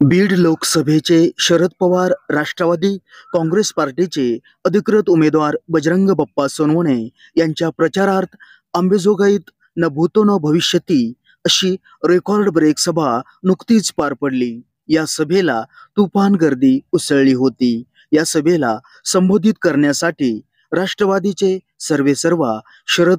बीड लोकसभेचे शरद पवार राष्ट्रवादी काँग्रेस पार्टीचे अधिकृत उमेदवार बजरंग बाप्पा सोनवणे यांच्या प्रचारार्थ अंबेजोगाईत न भूतो न भविष्यती अशी रेकॉर्ड ब्रेक सभा नुकतीच पार पडली। या सभेला तुफान गर्दी उसळली होती। या सभेला संबोधित करण्यासाठी राष्ट्रवादीचे सर्वेसर्वा शरद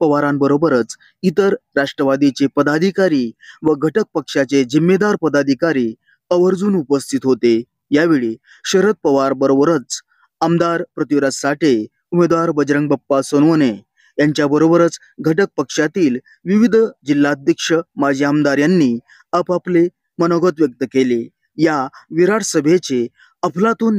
पवारांबरोबरच इतर राष्ट्रवादीचे पदाधिकारी व घटक पक्षाचे जिम्मेदार पदाधिकारी आवर्जून उपस्थित होते। यावेळी शरद पवार बरोबरच आमदार पृथ्वीराज साठे, उमेदवार बजरंग बाप्पा सोनवणे यांच्या बरोबरच घटक पक्षातील विविध जिल्हाध्यक्ष, माजी आमदार यांनी आपापले मनोगत व्यक्त केले। या विराट सभेचे अफलातून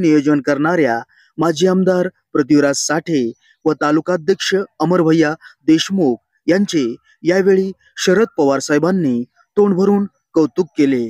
नियोजन करणाऱ्या माजी आमदार पृथ्वीराज साठे व तालुकाध्यक्ष अमरभैया देशमुख यांचे यावेळी शरद पवार साहेबांनी तोंड भरून कौतुक केले।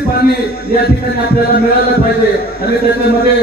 पाणी या ठिकाणी आपल्याला मिळालं पाहिजे आणि त्याच्यामध्ये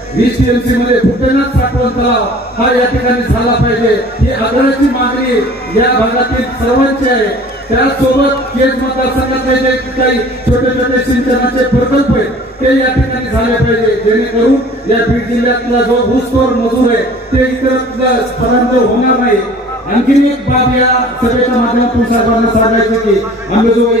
20 टीएमसी मध्ये फुटेनाच साठवण तलाव हा या ठिकाणी झाला पाहिजे। ही आग्रहाची मागणी या भागातील सर्वांची आहे। त्यासोबत केज मतदारसंघातले जे काही छोटे छोटे सिंचनाचे प्रकल्प आहेत ते या ठिकाणी झाले पाहिजे, जेणेकरून या बीड जिल्ह्यातला जो ऊसतोड मजूर आहे ते इतर स्थलांतर होणार नाही। आणखी एक बाब या सभेच्या माध्यमातून सर्वांना सांगायचं की अंबेजोगाई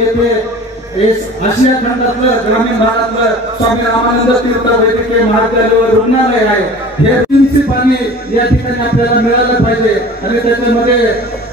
येथे आशिया खंडातलं ग्रामीण भागातलं स्वामी रामानंद तीर्थ वैद्यकीय महाविद्यालय व रुग्णालय आहे। हे टीएमसी पाणी या ठिकाणी आपल्याला मिळालं पाहिजे आणि त्याच्यामध्ये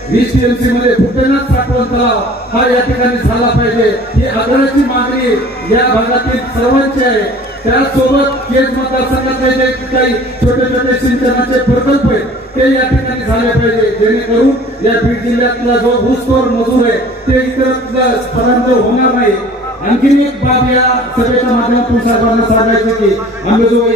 20 टीएमसी मध्ये फुटेनाच साठवण तलाव हा या ठिकाणी झाला पाहिजे। ही आग्रहाची मागणी या भागातील सर्वांची आहे। त्यासोबत केज मतदारसंघातले जे काही छोटे छोटे सिंचनाचे प्रकल्प आहेत ते या ठिकाणी झाले पाहिजे, जेणेकरून या बीड जिल्ह्यातला जो ऊसतोड मजूर आहे ते इतर स्थलांतर होणार नाही। आणखी एक बाब या सभेच्या माध्यमातून सर्वांना सांगायचं की अंबेजोगाई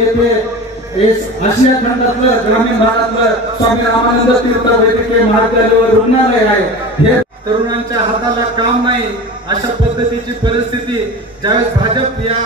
येथे आशिया खंडातलं ग्रामीण भागातलं स्वामी रामानंद तीर्थ वैद्यकीय महाविद्यालय व रुग्णालय आहे। हे तरुणांच्या हाताला काम नाही अशा पद्धतीची परिस्थिती ज्यावेळेस भाजप या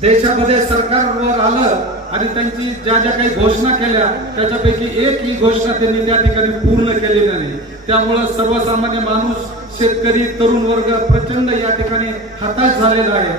देशामध्ये सरकारवर आलं आणि त्यांची ज्या ज्या काही घोषणा केल्या त्याच्यापैकी एक ही घोषणा त्यांनी त्या ठिकाणी पूर्ण केलेली नाही। त्यामुळे सर्वसामान्य माणूस, शेतकरी, तरुण वर्ग प्रचंड या ठिकाणी हताश झालेला आहे।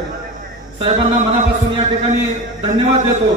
साहेबांना मनापासून या ठिकाणी धन्यवाद देतो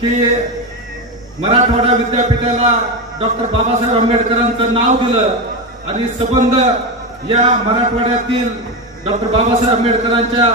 की मराठवाडा विद्यापीठाला डॉक्टर बाबासाहेब आंबेडकरांचं नाव दिलं आणि संबंध या मराठवाड्यातील डॉक्टर बाबासाहेब आंबेडकरांच्या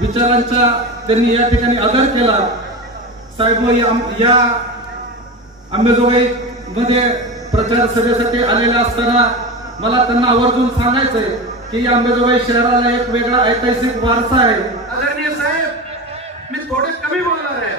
विचारांचा त्यांनी या ठिकाणी आदर केला। साहेब या अंबेजोगाई मध्ये प्रचार सभेसाठी आलेला असताना मला त्यांना आवर्जून सांगायचंय की या अंबेजोगाई शहराला एक वेगळा ऐतिहासिक वारसा आहे। आदरणीय साहेब, मी थोडे कमी बोलणार आहे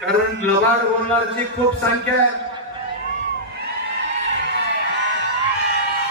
कारण लबाड बोलणारची खूप संख्या आहे।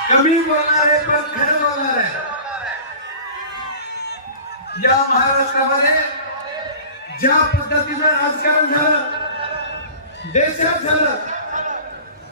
कमी बोलणार आहे पण खरं बोलणार आहे। या महाराष्ट्रामध्ये ज्या पद्धतीचं राजकारण झालं, देशात झालं,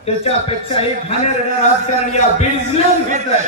त्याच्यापेक्षाही घाणेरडं राजकारण या बीड जिल्ह्यात घेत आहे।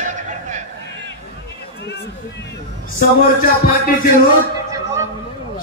समोरच्या पार्टीचे लोक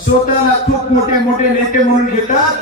स्वतःला खूप मोठे मोठे नेते म्हणून घेतात।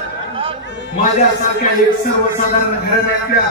माझ्यासारख्या एक सर्वसाधारण घराण्यातल्या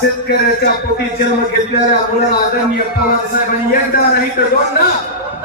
शेतकऱ्याच्या पोटी जन्म घेतलेल्या मुलाला आदरणीय पवार साहेबांनी एकदा नाही तर दोनदा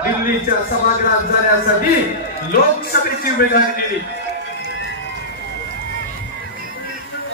दिल्लीच्या सभागृहात जाण्यासाठी लोकसभेची उमेदवारी दिली।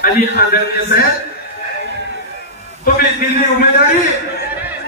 आणि आदरणीय साहेब, तुम्ही दिल्ली उमेदवारी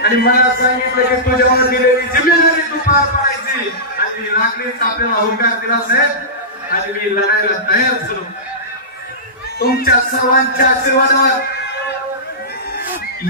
आणि मला सांगितलं की तुझ्यावर दिलेली जिम्मेदारी तू पार पाडायची आणि नागरिक आपल्याला होकार दिला साहेब आणि मी लढायला तयार झालो। तुमच्या सर्वांच्या आशीर्वादावर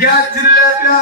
या जिल्ह्यातल्या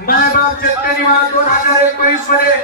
मायबाप शेतकरी मला 2019 मध्ये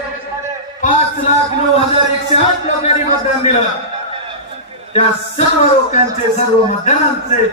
5,09,108 लोकांनी मतदान दिलं। त्या सर्व लोकांचे, सर्व मतदारांचे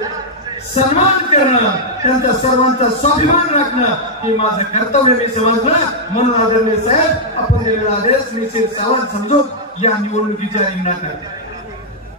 सन्मान करणं, त्यांचा सर्वांचा स्वाभिमान राखणं हे माझं कर्तव्य मी समजलं। म्हणून आदरणीय साहेब, आपण दिलेला आदेश मी सावंत समजून या निवडणुकीच्या रिंगणात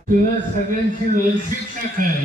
तुला सगळ्यांची वैशिष्ट्य काय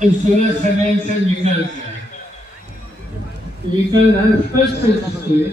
आणि तुला सगळ्यांचा निकाल काय? निकाल हा स्पष्ट दिसतोय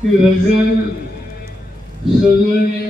की बजरंग सोनवणे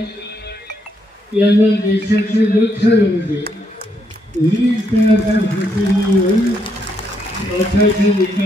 यांना देशाचे लोकसभेमध्ये लीड करण्याचा निकाल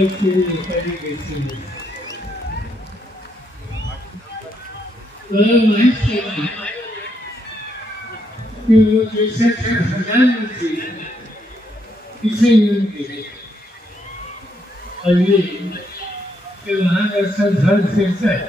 केले लोकांनी घेतलेले मला माहीत नाही की देशाचे प्रधानमंत्री तिथे येऊन गेले आणि ते महाराष्ट्रात झाड फिरतात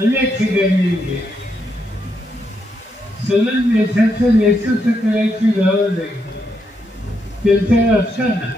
अनेक ठिकाणी गेले. सगळं देशाचं नेतृत्व करायची गावं नाही त्यांच्या असताना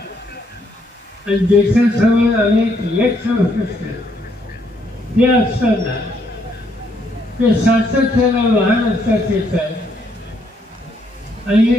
आणि देशासमोर अनेक लक्ष्य असतात हे असताना ते सातत्याला महाराष्ट्रात येतात आणि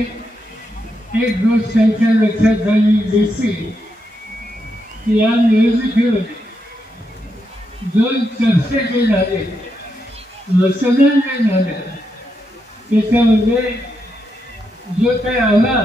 एक गोष्ट त्यांच्या लक्षात झाली दिसली की या निवडणुकीमध्ये दोन चर्चा जे झाले मतदान जे झालं त्याच्यामध्ये जो काही आला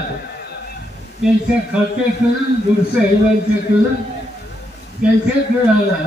त्यांच्या खात्याकडून गुरुसाहेबांच्याकडून त्यांच्याकडे आला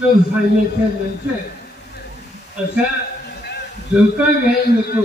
तो फायद्याच्या नंतर असा धोका घ्यायला नको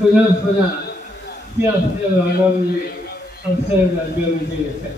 पुन्हा ते आपल्या वाडामध्ये आपल्या राज्यामध्ये येतात.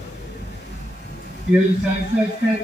येऊन सांगतात काय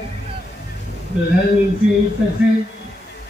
प्रधानमंत्री तसे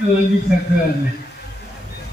माझी तक्रार नाही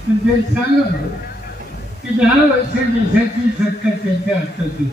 पण ते सांगा की 10 वर्ष देशाची सत्ता त्यांच्या हातात होती.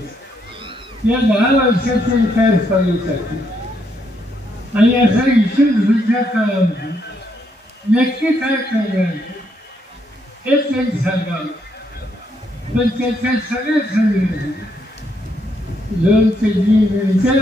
या 10 वर्षाचे काय चालूसाठी आणि असा इशूच्या काळामध्ये नक्की काय करणार हे त्यांनी सांगावं. पण त्याच्या सगळ्या संधी दोन ते नंतर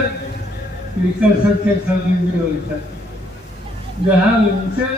विकासाच्या संबंधी होतात. 10 नंतर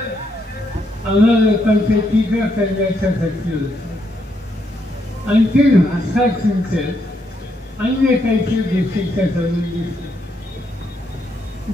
आम्हा लोकांच्या टीका करण्याच्यासाठी होतात. आणखी भाषाचिंतन अन्य काही गोष्टीच्या संबंधी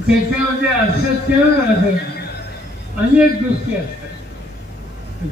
त्याच्यामध्ये असत्यावर आधारित अनेक गोष्टी असतात.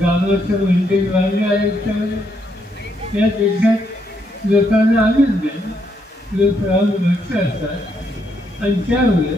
गावाचं मंदिर बांधलं आहे तर या देशात लोकांना आनंद आहे लोक राहून भक्त असतात आणि त्यामुळे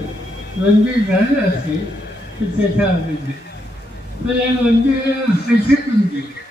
मंदिर झालं असेल तर त्याचा आनंद आहे. पण या मंदिराला पैसे कोणी दिले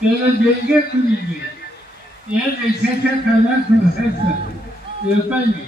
त्याला देणग्या कोणी दिल्या या देशाच्या कानात बसायचं लोकांनी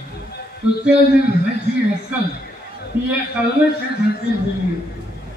उत्तराची रक्कम ही या कामाच्यासाठी दिली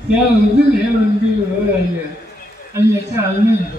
त्यामधून हे मंदिर वर आलं आणि याचा आनंद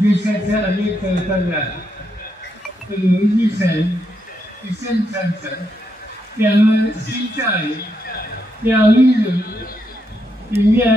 देशाच्या अनेक लोकांना आहे. मोदी साहेब किसन सांगतात की आम्हाला चिंता आहे की आम्ही इंडिया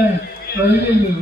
पळलेलो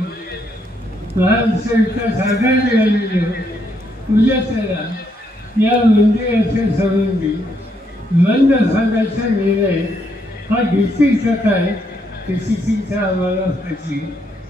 महाराष्ट्राच्या सागराने आलेलो उद्या त्याला या मंदिराच्या संबंधी बंद भागाचा निर्णय हा घेतलीचा काय PCCचा आम्हाला पाहिजे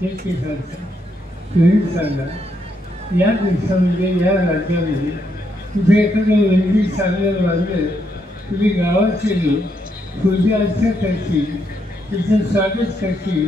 हे ते सांगतात. तुम्ही सांगा या देशामध्ये या राज्यामध्ये कुठे एखादं मंदिर चांगलं बांधलं तुम्ही गावाचे लोक पूजा अर्चा करतील त्याचं स्वागत करतील.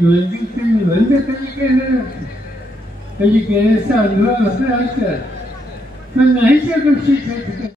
मंदिर तुम्ही बंद कधी केलं कधी केल्याचा अनुभव असला असतात पण नाही त्या गोष्टी